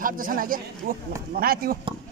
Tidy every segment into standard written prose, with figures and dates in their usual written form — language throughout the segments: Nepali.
थाट छ ना के उ नाति उ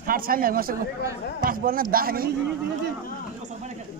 थाट छ नि मसे पास बोल्न दाखनी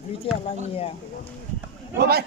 बीचे लानी है ओ भाई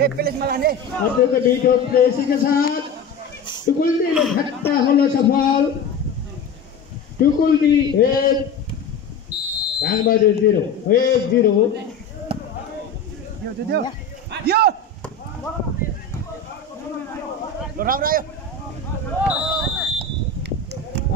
ए प्लेस में लाने अब्दुल के बीच और प्लेसी के साथ टुकुलदी ने खट्टा होलो सफल टुकुलदी 1 भांगबारी 0 1-0 दियो राम रायो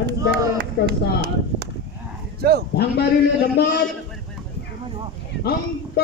अनबैलेंस का साथ जो भांगबारी ने नंबर अंक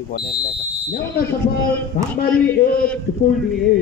ल्याउन सफल भांगबारी 1 टुकुलदी 1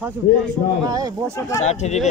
60 रुपैयाँ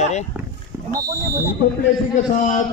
अरे प्लेसी के साथ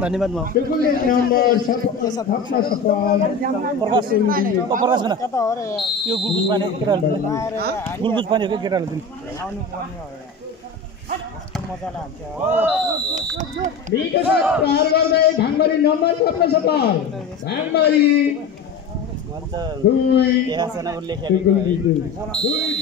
धन्यवाद म टुकुलदी नंबर सफल प्रकाश बना यो गुलगुज पानी केटाले गुलगुज पानी हो केटाले दिन आउनु पर्ने हो कस्तो मजा लाग्छ बीको साथ प्रहार गर्दै भांगबारी नम्बर थप्न सफल भांगबारी 2 यहाँ लेखेको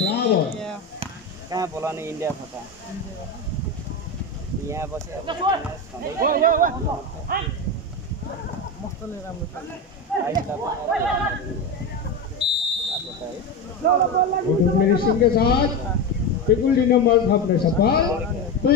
ब्राभो कहाँ बोलाउने इन्डिया फटा यहाँ बसेर मस्तले राम्रो फिनिशिंग के साथ टुकुलदी नंबर थप्न सफल 3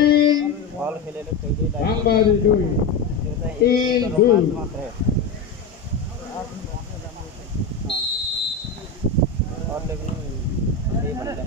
बल खेलेर कहिले भांगबारी 2 3-2 अरूले पनि त्यही भनेर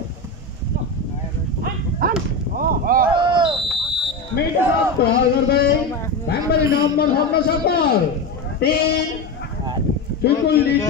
मीको साथ प्रहार गर्दै भांगबारी नम्बर थप्न सफल 3 टुकुलदी 3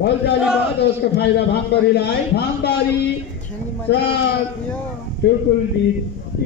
बल जालीबाट उसको फाइदा भांगबारीलाई भांगबारी 4 टुकुलदी 3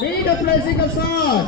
मीट प्लेसिंग के साथ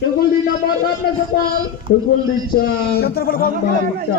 टुकुलदी नंबर थप्न सफल टुकुलदी 4 भांगबारी 4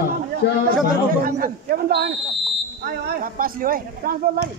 पास लियो है ट्रान्सफर लागि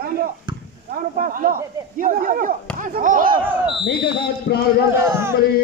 राम्रो राम्रो पास ल दियो मीको साथ प्रहार गर्दा भांगबारी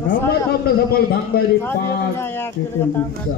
नम्बर थप्न सफल भांगबारी 5 टुकुलदी 4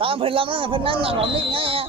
ताम फिर लामा फिर नाम हमले यहाँ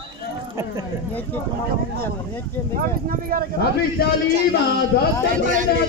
अभी चाली बात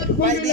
टुकुलदी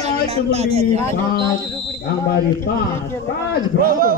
5 ब्रावो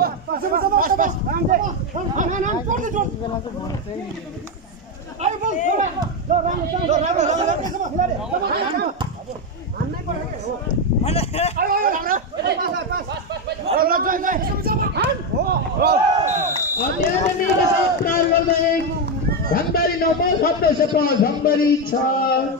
भांगबारी नंबर थप्न सफल भांगबारी 6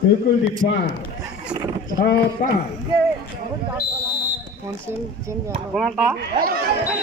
टुकुलदी 5 6-5